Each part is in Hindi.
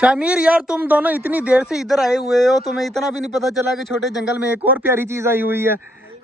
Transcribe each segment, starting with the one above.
शामिर यार तुम दोनों इतनी देर से इधर आए हुए हो, तुम्हें इतना भी नहीं पता चला कि छोटे जंगल में एक और प्यारी चीज आई हुई है।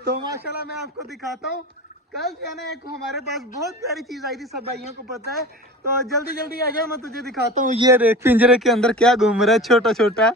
तो माशाल्लाह मैं आपको दिखाता हूँ। कल जो है ना एक हमारे पास बहुत प्यारी चीज आई थी, सब भाइयों को पता है। तो जल्दी जल्दी आ जाओ, मैं तुझे दिखाता हूँ। ये देख पिंजरे के अंदर क्या घूम रहा है, छोटा छोटा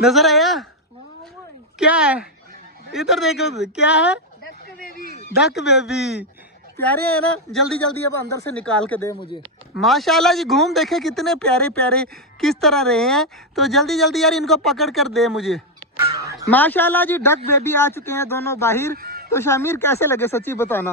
नजर आया? क्या है? इधर देखो क्या है। डक बेबी प्यारे है ना। जल्दी जल्दी अब अंदर से निकाल के दे मुझे। माशाल्लाह जी घूम देखे कितने प्यारे प्यारे किस तरह रहे हैं। तो जल्दी जल्दी यार इनको पकड़ कर दे मुझे। माशाल्लाह जी डक बेबी आ चुके हैं दोनों बाहर। तो शामिर कैसे लगे सच्ची बताना,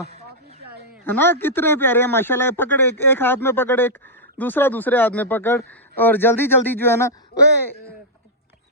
है ना? कितने प्यारे हैं माशाल्लाह। पकड़, एक हाथ में पकड़, एक दूसरा दूसरे हाथ में पकड़। और जल्दी जल्दी जो है ना, ओए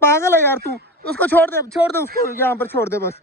पागल है यार तू, उसको छोड़ दे उसको यहाँ पर छोड़ दे बस।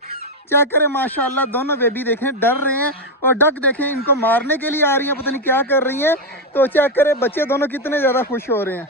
चेक करें माशाल्लाह दोनों बेबी देखें डर रहे हैं, और डक देखें इनको मारने के लिए आ रही है, पता नहीं क्या कर रही हैं। तो चेक करें बच्चे दोनों कितने ज़्यादा खुश हो रहे हैं।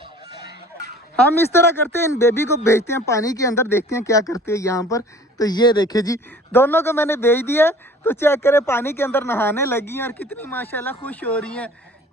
हम इस तरह करते हैं, इन बेबी को भेजते हैं पानी के अंदर, देखते हैं क्या करते हैं यहाँ पर। तो ये देखे जी दोनों को मैंने भेज दिया। तो चेक करें पानी के अंदर नहाने लगी हैं और कितनी माशाल्लाह खुश हो रही हैं।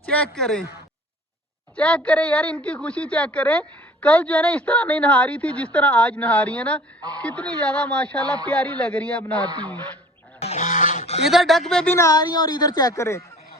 चेक करें यार इनकी खुशी चेक करें। कल जो है ना इस तरह नहीं नहा रही थी जिस तरह आज नहा रही है ना। कितनी ज्यादा माशाल्लाह प्यारी लग रही है अब नहाती हुई। इधर डक में भी नहा रही है और इधर चेक करें।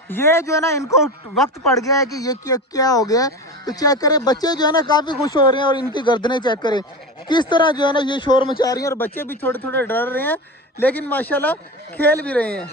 ये जो है ना इनको वक्त पड़ गया है कि ये क्या हो गया है। तो चेक करें बच्चे जो है ना काफी खुश हो रहे हैं, और इनकी गर्दनें चेक करें किस तरह जो है ना ये शोर मचा रही है। और बच्चे भी थोड़े थोड़े डर रहे हैं, लेकिन माशाल्लाह खेल भी रहे हैं।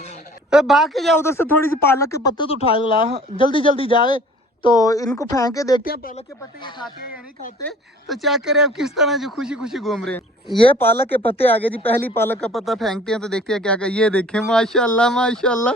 तो भाग के जाओ उधर से, थोड़ी सी पालक के पत्ते तो उठा ला, जल्दी जल्दी जाए। तो इनको फेंक के देखते हैं पालक के पत्ते ये खाते हैं या नहीं खाते। तो चेक करें अब किस तरह जो खुशी खुशी घूम रहे हैं। ये पालक के पत्ते आगे जी, पहली पालक का पत्ता फेंकते हैं तो देखते हैं क्या कर। ये देखें माशाल्लाह माशाल्लाह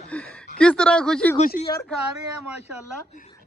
किस तरह खुशी खुशी यार खा रहे हैं माशाल्लाह।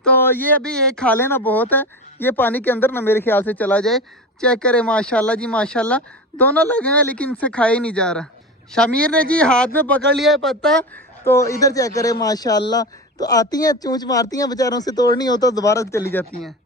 तो ये अभी एक खा लेना बहुत है, ये पानी के अंदर ना मेरे ख्याल से चला जाए। चेक करें माशाल्लाह जी माशाल्लाह दोनों लगे हैं, लेकिन इनसे खाया ही नहीं जा रहा। शमीर ने जी हाथ में पकड़ लिया है पत्ता। तो इधर चेक करें माशाल्लाह, तो आती हैं चूंच मारती हैं, बेचारों से तोड़ नहीं होता दोबारा चली जाती हैं।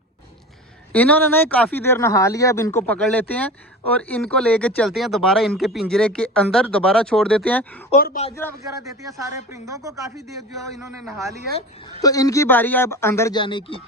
इन्होंने ना काफ़ी देर नहा लिया, अब इनको पकड़ लेते हैं और इनको लेके चलते हैं दोबारा इनके पिंजरे के अंदर, दोबारा छोड़ देते हैं और बाजरा वगैरह देते हैं सारे परिंदों को। काफ़ी देर जो है इन्होंने नहा लिया है, तो इनकी बारी है अब अंदर जाने की।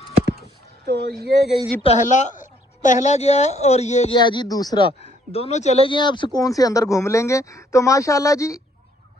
तो ये गई जी पहला गया और ये गया जी दूसरा, दोनों चले गए। अब सुकून से अंदर घूम लेंगे। तो माशाल्लाह जी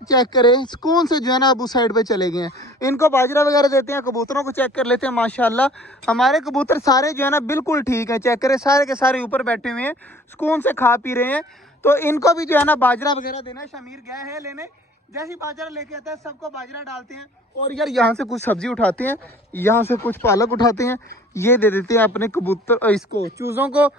चेक करें सुकून से जो है ना अब उस साइड पे चले गए हैं। इनको बाजरा वगैरह देते हैं। कबूतरों को चेक कर लेते हैं। माशाल्लाह हमारे कबूतर सारे जो है ना बिल्कुल ठीक है। चेक करें सारे के सारे ऊपर बैठे हुए हैं, सुकून से खा पी रहे हैं। तो इनको भी जो है ना बाजरा वगैरह देना। शमीर गया है लेने, जैसे बाजरा लेके आता है सबको बाजरा डालते हैं। और यार यहाँ से कुछ सब्जी उठाते हैं, यहाँ से कुछ पालक उठाते हैं, ये दे देते हैं अपने कबूतर इसको चूज़ों को,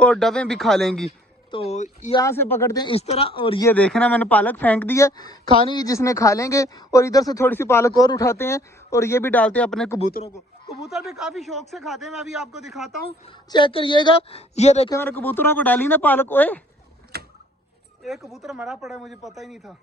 और डवें भी खा लेंगी। तो यहाँ से पकड़ते हैं इस तरह, और ये देखना मैंने पालक फेंक दी है, खानी जिसने खा लेंगे। और इधर से थोड़ी सी पालक और उठाते हैं और ये भी डालते हैं अपने कबूतरों को। कबूतर भी काफ़ी शौक से खाते हैं, मैं अभी आपको दिखाता हूँ, चेक करिएगा। ये देखे मैंने कबूतरों को डाली ना पालक। ओए एक कबूतर मरा पड़ा है, मुझे पता ही नहीं था।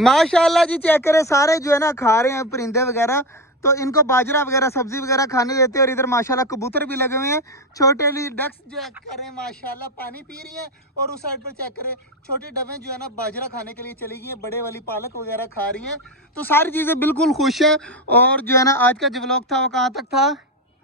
माशाल्लाह जी चेक करें सारे जो है ना खा रहे हैं परिंदे वगैरह। तो इनको बाजरा वगैरह सब्जी वगैरह खाने देते हैं। और इधर माशाल्लाह कबूतर भी लगे हुए हैं, छोटे वाली डक्स जो करें माशाल्लाह पानी पी रही हैं। और उस साइड पर चेक करें छोटे डबे जो है ना बाजरा खाने के लिए चली गई हैं, बड़े वाली पालक वगैरह खा रही हैं। तो सारी चीज़ें बिल्कुल खुश हैं। और जो है ना आज का जो व्लॉग था वो कहाँ तक था?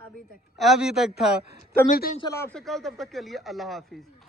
अभी तक था। तो मिलते हैं इंशाल्लाह आपसे कल, तब तक के लिए अल्लाह हाफिज़।